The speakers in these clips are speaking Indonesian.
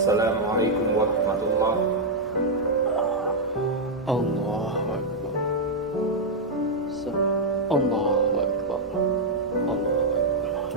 Assalamualaikum warahmatullahi. Allahu Akbar. Allahu Akbar. Allahu Akbar.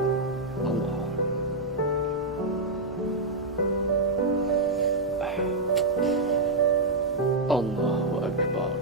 Allahu Allahu Akbar.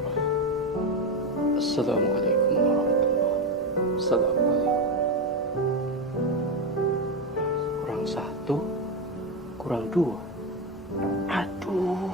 Assalamualaikum warahmatullahi. Assalamualaikum. Kurang satu, kurang dua. Aduh.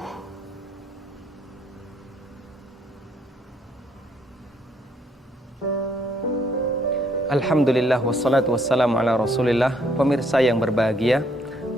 Alhamdulillah wassalatu wassalamu ala rasulillah. Pemirsa yang berbahagia,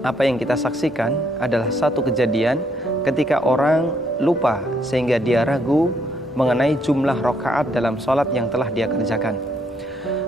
apa yang kita saksikan adalah satu kejadian ketika orang lupa sehingga dia ragu mengenai jumlah rakaat dalam sholat yang telah dia kerjakan.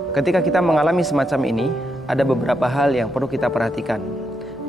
Ketika kita mengalami semacam ini, ada beberapa hal yang perlu kita perhatikan.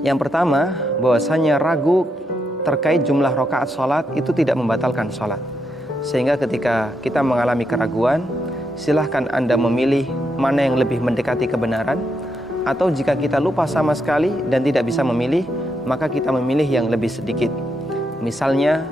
Yang pertama, bahwasanya ragu terkait jumlah rakaat sholat itu tidak membatalkan sholat. Sehingga ketika kita mengalami keraguan, silahkan Anda memilih mana yang lebih mendekati kebenaran, atau jika kita lupa sama sekali dan tidak bisa memilih, maka kita memilih yang lebih sedikit. Misalnya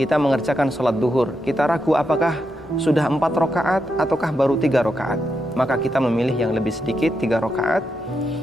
kita mengerjakan sholat duhur, kita ragu apakah sudah 4 rakaat ataukah baru 3 rakaat, maka kita memilih yang lebih sedikit 3 rakaat,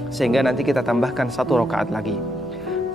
sehingga nanti kita tambahkan 1 rakaat lagi.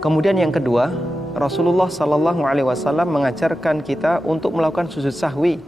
Kemudian yang kedua, Rasulullah SAW mengajarkan kita untuk melakukan sujud sahwi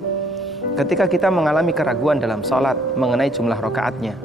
ketika kita mengalami keraguan dalam sholat mengenai jumlah rakaatnya.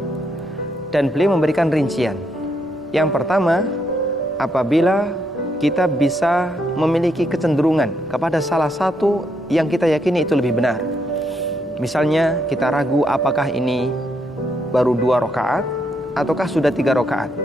Dan beliau memberikan rincian. Yang pertama, apabila kita bisa memiliki kecenderungan kepada salah satu yang kita yakini itu lebih benar. Misalnya kita ragu apakah ini baru 2 rakaat ataukah sudah 3 rakaat.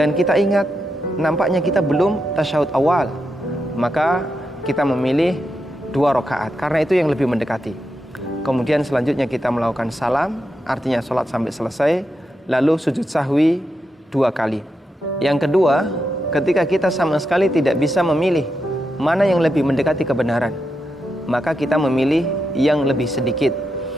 Dan kita ingat nampaknya kita belum tasyahud awal, maka kita memilih 2 rakaat karena itu yang lebih mendekati. Kemudian selanjutnya kita melakukan salam, artinya sholat sampai selesai, lalu sujud sahwi 2 kali. Yang kedua, ketika kita sama sekali tidak bisa memilih mana yang lebih mendekati kebenaran, maka kita memilih yang lebih sedikit.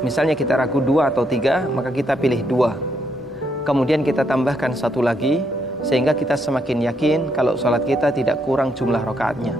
Misalnya kita ragu 2 atau 3, maka kita pilih 2. Kemudian kita tambahkan 1 lagi, sehingga kita semakin yakin kalau sholat kita tidak kurang jumlah rakaatnya.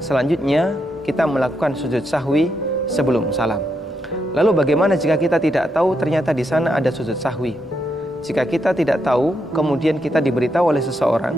Selanjutnya kita melakukan sujud sahwi sebelum salam. Lalu bagaimana jika kita tidak tahu ternyata di sana ada sujud sahwi? Jika kita tidak tahu, kemudian kita diberitahu oleh seseorang,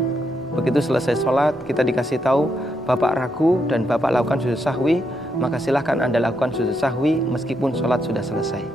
begitu selesai sholat kita dikasih tahu, Bapak ragu dan Bapak lakukan sujud sahwi, maka silahkan Anda lakukan sujud sahwi meskipun sholat sudah selesai.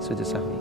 Sujud sahwi.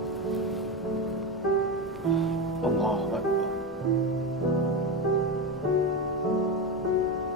Allahu Akbar.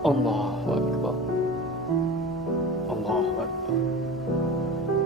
Allahu Akbar. Allahu Akbar.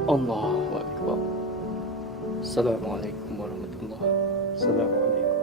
Allahu Akbar. Assalamualaikum warahmatullahi. Assalamualaikum.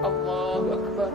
Allahu Akbar.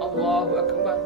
Allahu Akbar.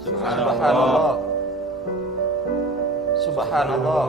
Subhanallah. Subhanallah.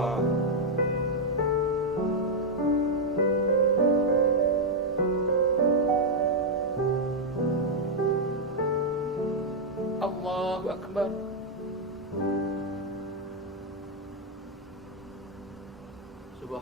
Allahu Akbar.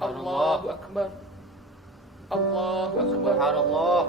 Allahu Akbar. Allahu Akbar. Subhanallah.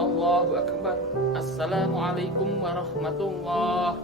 Allahu Akbar. Assalamualaikum warahmatullah.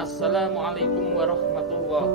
Assalamualaikum warahmatullah.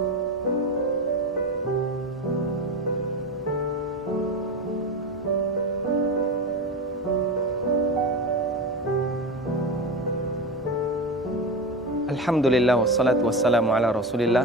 Alhamdulillah wassalatu wassalamu ala rasulillah.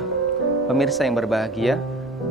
Pemirsa yang berbahagia,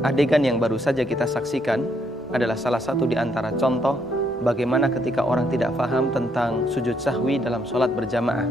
adegan yang baru saja kita saksikan adalah salah satu di antara contoh bagaimana ketika orang tidak paham tentang sujud sahwi dalam sholat berjamaah.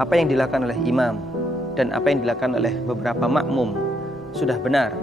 Apa yang dilakukan oleh imam dan apa yang dilakukan oleh beberapa makmum sudah benar.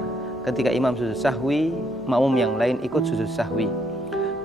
Ketika imam sujud sahwi, makmum yang lain ikut sujud sahwi.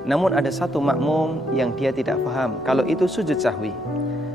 Namun ada satu makmum yang dia tidak paham kalau itu sujud sahwi.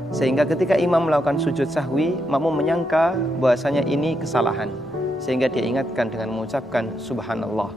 Sehingga ketika imam melakukan sujud sahwi, makmum menyangka bahwasanya ini kesalahan, sehingga dia ingatkan dengan mengucapkan subhanallah.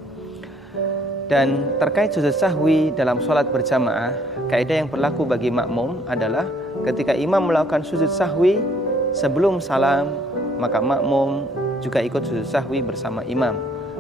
Dan terkait sujud sahwi dalam sholat berjamaah, kaidah yang berlaku bagi makmum adalah ketika imam melakukan sujud sahwi sebelum salam, maka makmum juga ikut sujud sahwi bersama imam.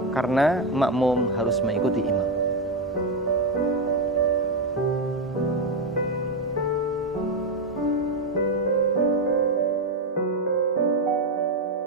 karena makmum harus mengikuti imam.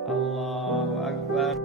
Allahu Akbar.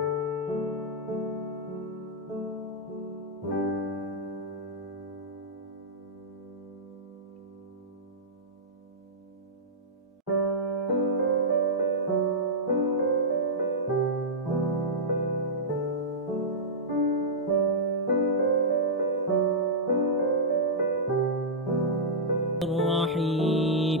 الرحيم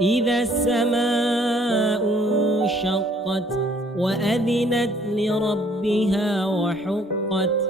إذا السماء انشقت وأذنت لربها وحقت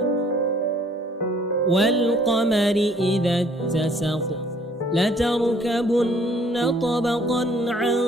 والقمر إذا اتسق لتركبن طبقا عن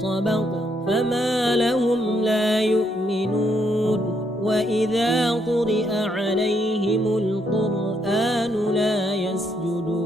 طبق فما لهم لا يؤمنون وإذا قرئ عليهم القرآن لا يسجدون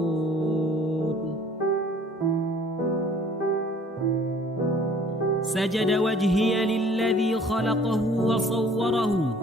سجد وجهي للذي خلقه وصوره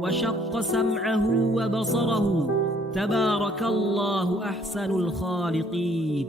وشق سمعه وبصره تبارك الله أحسن الخالقين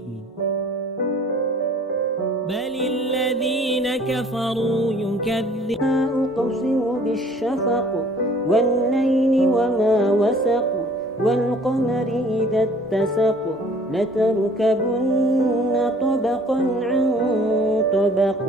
بل الذين كفروا يكذبون أقسم بالشفق والليل وما وسق والقمر إذا اتسق لتركبن طبقا عن طبق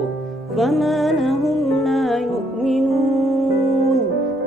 فما لهم لا يؤمنون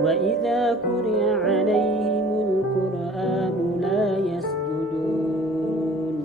وإذا قرئ عليهم القرآن لا يسجدون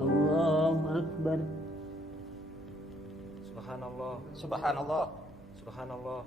الله أكبر Subhanallah. Subhanallah. Subhanallah.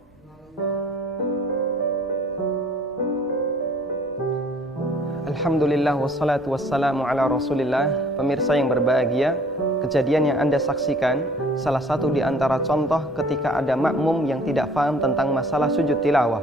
Alhamdulillah wassalatu wassalamu ala rasulillah. Pemirsa yang berbahagia, kejadian yang Anda saksikan salah satu di antara contoh ketika ada makmum yang tidak paham tentang masalah sujud tilawah.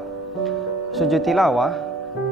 Sujud tilawah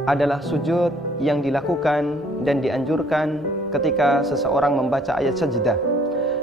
adalah sujud yang dilakukan dan dianjurkan ketika seseorang membaca ayat sajdah.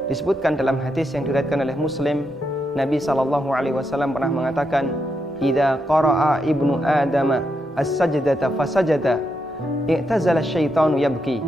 Disebutkan dalam hadis yang diriwayatkan oleh Muslim, Nabi SAW pernah mengatakan, "Idza qara'a ibnu Adam as-sajdata fasajada, i'tazala syaitanu yabki."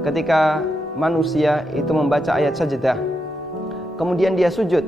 Ketika manusia itu membaca ayat sajdah, kemudian dia sujud,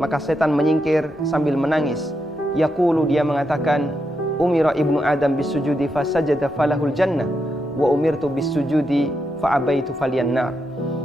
maka setan menyingkir sambil menangis. Yaqulu, dia mengatakan, "Umira ibnu Adam bisujudi fasajada falahul jannah, wa umirtu bisujudi fa'abaitu faliyan nar."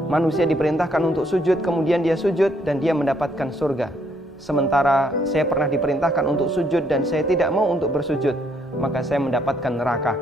Manusia diperintahkan untuk sujud, kemudian dia sujud dan dia mendapatkan surga. Sementara saya pernah diperintahkan untuk sujud dan saya tidak mau untuk bersujud, maka saya mendapatkan neraka.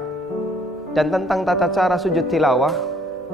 Dan tentang tata cara sujud tilawah,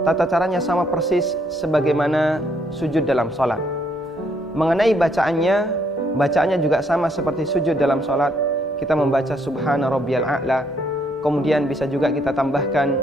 tata caranya sama persis sebagaimana sujud dalam sholat. Mengenai bacaannya juga sama seperti sujud dalam sholat. Kita membaca Subhana Rabbiyal A'la, kemudian bisa juga kita tambahkan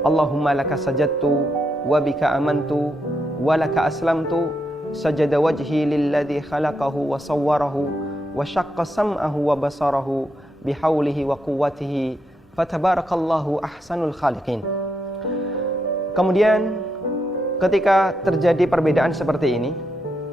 Allahumma laka sajadtu wa bika amantu wa laka aslamtu sajada wajhi lilladzi khalaqahu wa sawwarahu wa syaqqa sam'ahu wa basarahu bihaulihi wa quwwatihi fatabarakallahu ahsanul khaliqin. Kemudian ketika terjadi perbedaan seperti ini,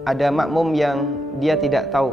ada makmum yang dia tidak tahu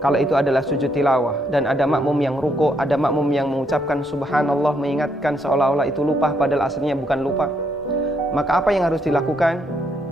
kalau itu adalah sujud tilawah, dan ada makmum yang ruku', ada makmum yang mengucapkan subhanallah mengingatkan seolah-olah itu lupa padahal aslinya bukan lupa. Maka apa yang harus dilakukan?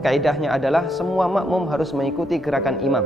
Kaidahnya adalah semua makmum harus mengikuti gerakan imam.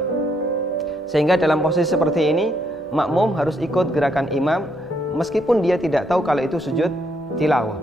Sehingga dalam posisi seperti ini, makmum harus ikut gerakan imam meskipun dia tidak tahu kalau itu sujud tilawah.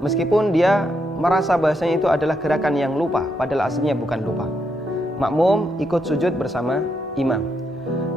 Meskipun dia merasa bahasanya itu adalah gerakan yang lupa padahal aslinya bukan lupa. Makmum ikut sujud bersama imam.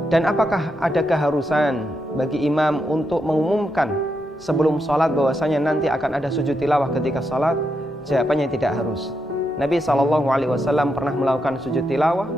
Dan apakah ada keharusan bagi imam untuk mengumumkan sebelum sholat bahwasanya nanti akan ada sujud tilawah ketika sholat? Jawabannya tidak harus. Nabi SAW pernah melakukan sujud tilawah,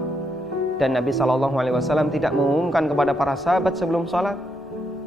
dan Nabi SAW tidak mengumumkan kepada para sahabat sebelum sholat.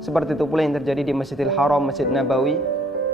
Seperti itu pula yang terjadi di Masjidil Haram, Masjid Nabawi.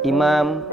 Imam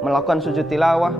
melakukan sujud tilawah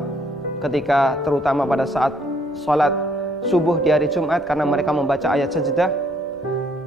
ketika terutama pada saat sholat subuh di hari Jumat karena mereka membaca ayat sajdah.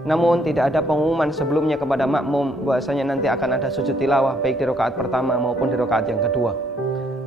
Namun tidak ada pengumuman sebelumnya kepada makmum bahwasanya nanti akan ada sujud tilawah baik di rakaat pertama maupun di rakaat yang kedua.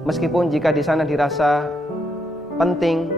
Meskipun jika di sana dirasa penting,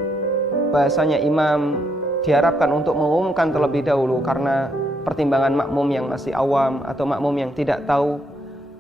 bahasanya imam diharapkan untuk mengumumkan terlebih dahulu karena pertimbangan makmum yang masih awam atau makmum yang tidak tahu,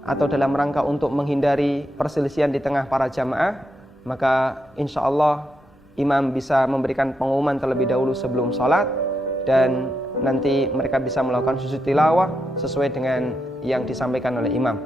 atau dalam rangka untuk menghindari perselisihan di tengah para jamaah, maka insya Allah imam bisa memberikan pengumuman terlebih dahulu sebelum sholat, dan nanti mereka bisa melakukan sujud tilawah sesuai dengan yang disampaikan oleh imam.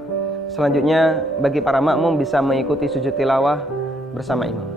Selanjutnya bagi para makmum bisa mengikuti sujud tilawah bersama imam.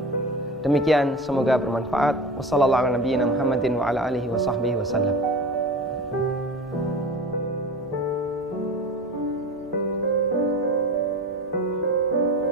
Demikian, semoga bermanfaat. Wassallallahu ala nabiyyina Muhammadin wa ala alihi wa sahbihi wasallam.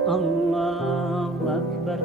Allahu Akbar.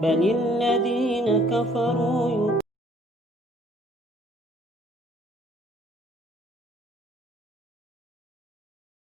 Balil ladzina kafaru